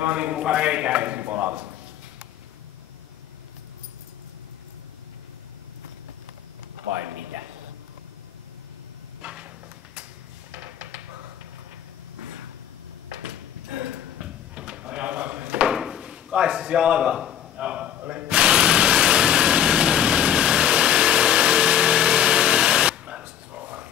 Tuo on niinku muka reikää ensin polausta. Vai mitä? Kai siis jalka. Joo.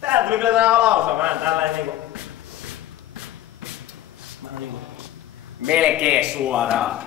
Täällä tuli kyllä tää alaosa, mä en tälleen niinku... Melkein suoraan.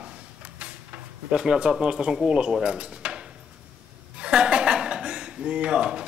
Mitäs mieltä sä oot noista sun kuulosuojaimista? Niin joo.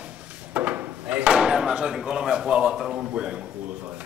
Ei se mitään, mä soitin 3,5 vuotta rumpuja ilman kuulosuojaa.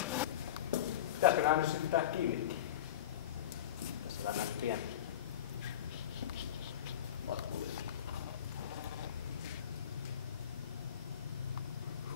Pitäisikö nää nyt sitten pitää kiinni? Tässä vähän näyttää pieni.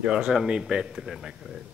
Joo, se on niin pettinen näköinen.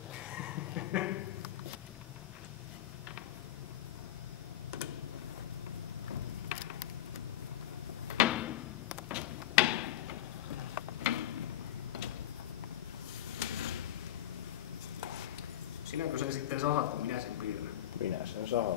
Sinäkö se sitten sahat, kun minä sen piirrän? Minä sen saan.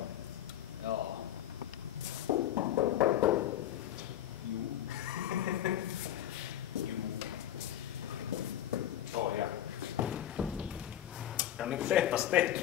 Joo. Oh, ja. Se on niinku sehtas tehty.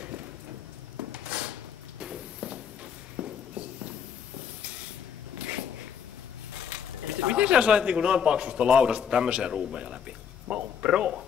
Miten sä sait niinku noin paksusta laudasta tämmöisiä ruumeja läpi? Mä oon pro.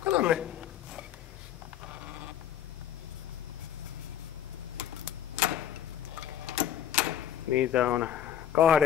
Kato ne. Niitä on 2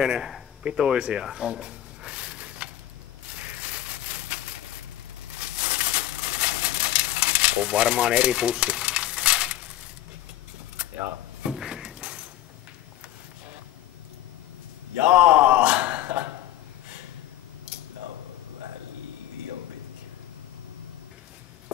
pituisia. Onko? On varmaan eri pussi. Jaa. Jaa! No, vähän liian pitkä.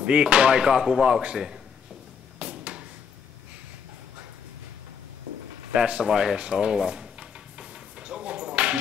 Viikko aikaa kuvauksiin. Tässä vaiheessa ollaan. Se on kohta. Se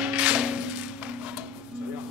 on jaho.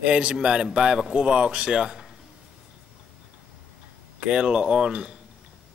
Ensimmäinen päivä kuvauksia. Kello on,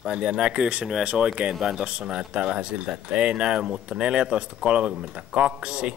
mä en tiedä näkyykö se nyt edes oikein päin, tossa näyttää vähän siltä, että ei näy, mutta 14.32.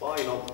Paino.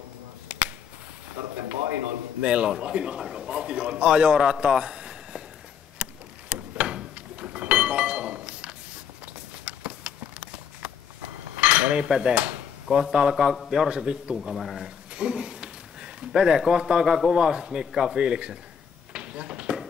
Tarvitsen painon. Meillä on Paino aika paljon. ajorata. No niin, Pete. Kohta alkaa Jorsi vittuun kameraan. Pete, kohta alkaa kuvaukset, mitkä on fiilikset. Ja,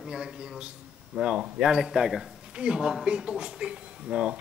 mielenkiintoista. No, jännittääkö? Ihan vitusti. No.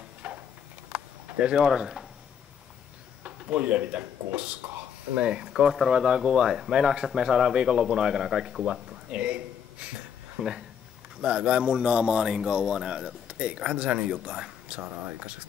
Mites Jorsi? Voi jännitä koskaan. Niin, kohta ruvetaan kuvaa. Meinaatko, että me saadaan viikonlopun aikana kaikki kuvattua? Ei. Ne. Mä kai mun naamaa niin kauan näytä. Eiköhän tässä nyt jotain saada aikaiseksi.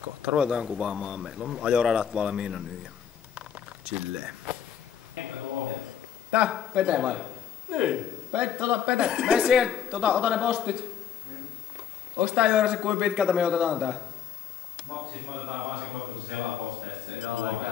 Kohta ruvetaan kuvaamaan. Meillä on ajoradat valmiina nyt ja chilleen. Tää? Pete vai? Niin. Pete, mene siihen, ota ne postit. Onks tää Jorsi, kuin pitkältä me otetaan tää? Siis me otetaan vaan se, kun se selaa posteista se. Joo,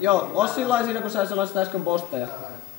Joo, oo sillä siinä kun sä selasit äsken posteja.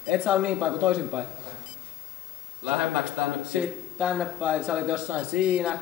Et saa niin päin kuin toisinpäin. Lähemmäks tänne? Sit tänne päin, sä olit jossain siinä.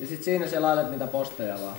Ja sit siinä selailet niitä posteja vaan.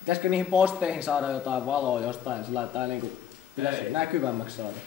Pitäisikö niihin posteihin saada jotain valoa jostain sillä tai niinku pitäis näkyvämmäksi saada?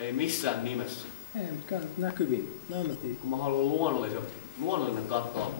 Ei missään nimessä. Ei, mutta käy näkyviin. No mä tiedän. Kun mä haluan luonnollinen kattoa.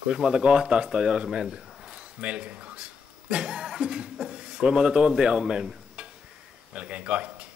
Kuinka monta kohtausta on Jorsi menty? Melkein 2. Kuinka monta tuntia on mennyt? Melkein kaikki.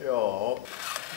Joo.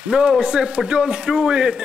No Seppo, don't do it!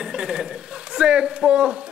Seppo!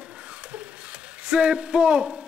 Seppo!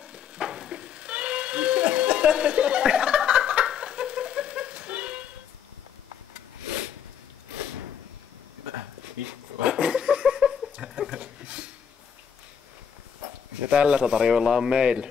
Ja tällä tarjoillaan meille.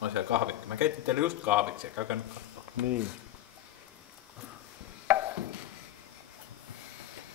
On siellä kahvikki. Mä keitin teille just kahviksi ja käykää nyt kattoo. Niin.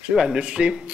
Syönnyssi.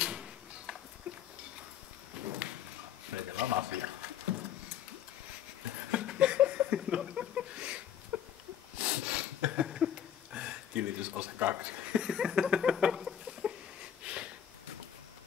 Meillä on asia. Tilitys osa 2.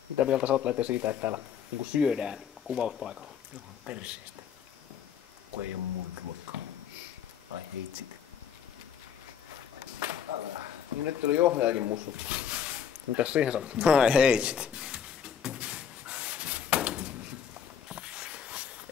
Mitä mieltä sä oot Lete siitä, että täällä niinku syödään kuvauspaikalla? Perseestä. Kun ei oo mun ruokaa. Ai heitsit. Niin nyt tuli ohjaajakin mussu. Mitäs siihen sanot? Ai heitsit.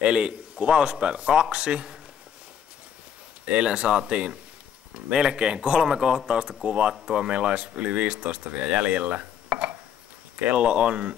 Eli kuvauspäivä 2. Eilen saatiin melkein 3 kohtausta kuvattua. Meillä olisi yli 15 vielä jäljellä. Kello on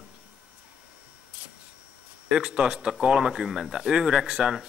11.39.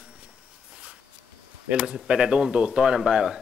Miltä nyt Pete tuntuu toinen päivä?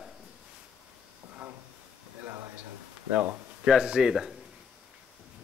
Eläväisen. Joo, kyllä se siitä.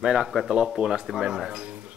Meinaatko, että loppuun asti mennään? Kanari on niin iso.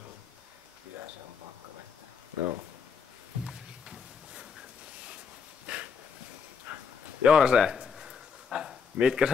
Kyllä se on pakko vetää. Joo. Jorse, mitkä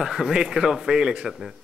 sun fiilikset nyt?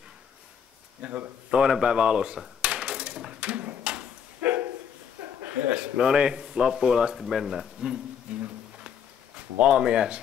Toinen päivä alussa. Yes. No niin, loppuun asti mennään. Valomies.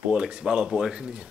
Puoliksi valo, puoliksi niin.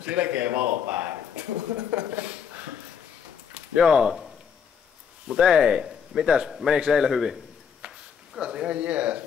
Selkeä valo päälle. Joo. Mut ei, mitäs, meniks eilen hyvin? Kyllä se ihan jees.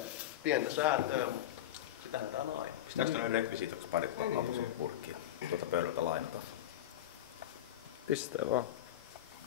Pientä säätöä, mutta sitähän tää on aina. Pitääkö noin rekvisiitoksi pari lapusen purkkia? Tuota pöydältä lainataan. Pistää vaan.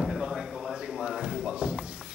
Kerro Henkka vai esikö mä näin kuvassa?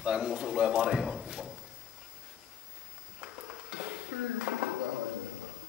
Tai muu tulee varjoon kuva.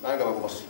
Näinkö mä kuvassa?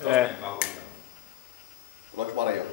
Ei. Tuleeko varjo?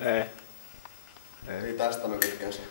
Ei. Ei tästä mä tykkäsin.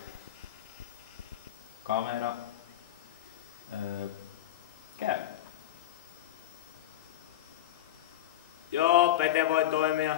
Kamera. Käy. Joo, Pete voi toimia.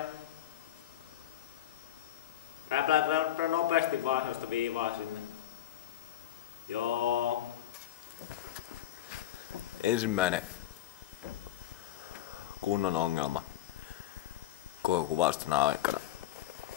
Räplää nopeasti vaan josta viivaa sinne. Joo. Ensimmäinen kunnon ongelma koko kuvaustona aikana.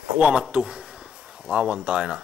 Huomattu lauantaina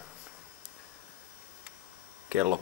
kello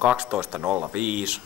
12.05.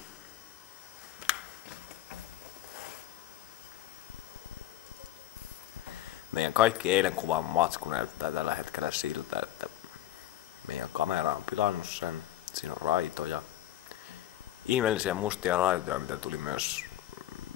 Meidän kaikki eilen kuvaama matsku näyttää tällä hetkellä siltä, että meidän kamera on pilannut sen. Siinä on raitoja. Ihmeellisiä mustia raitoja, mitä tuli myös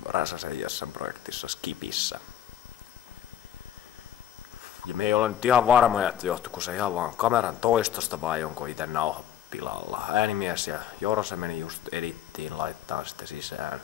Räsäsen Jessen projektissa Skipissä. Ja me ei olla nyt ihan varmoja, että johtuiko se ihan vaan kameran toistosta vai onko itse nauha pilalla. Äänimies ja Jorse meni just edittiin laittaa sitten sisään.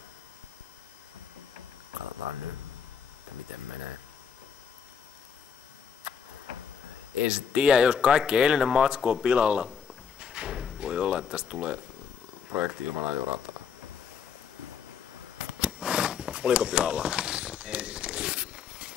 Katsotaan nyt, että miten menee. Ei se tiedä, jos kaikki eilinen matsku on pilalla. Voi olla, että tästä tulee projekti ilman ajorataa. Oliko pilalla?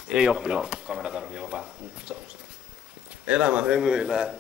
Ei oo pilalla. Kamera tarvii olla vähän putsausta. Elämä hymyilee.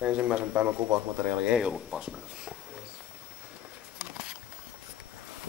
Ensimmäisen päivän kuvausmateriaali ei ollut paskaa.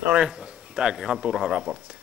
No niin, tääkin ihan turha raportti.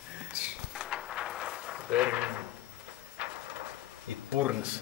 It burns.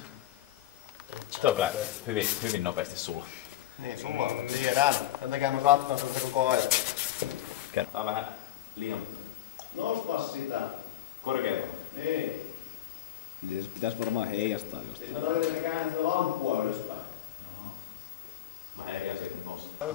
Se on kyllä hyvin nopeasti sulla. Niin, sulla on. Tiedän. Sen takia mä katson sitä koko ajan. Tää on vähän liian Nostaa sitä. korkealla. Ei. Se pitäisi varmaan heijastaa just. Siis mä tarvitsen, että käännän sitä lamppua ylöspäin. Mä eri asia kuin nostaa.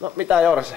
No mitä Jorse?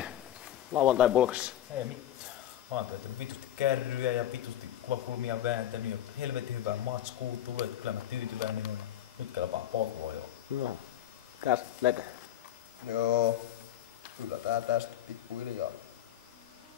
Lauantai pulkassa. Ei mitään. Mä oon tehnyt vitusti kärryjä ja vitusti kuvakulmia vääntänyt ja helvetin hyvää matskuu tullut, että kyllä mä tyytyväinen on. Nyt kelpaa polvoa jo. No. Mitäs Lete? Joo. Kyllä tää tästä pikkuhiljaa.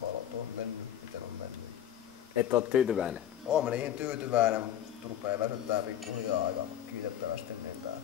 Valot on mennyt, miten on mennyt. Et oo tyytyväinen? Oon mä niin tyytyväinen, mutta rupee väsyttää pikkuhiljaa aika kiitettävästi niin tää.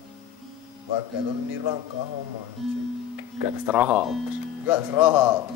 Vaikka ei ole niin rankkaa hommaa, niin Kyllä tästä rahaa ottais. kyllä tässä rahaa on.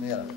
Mielellä.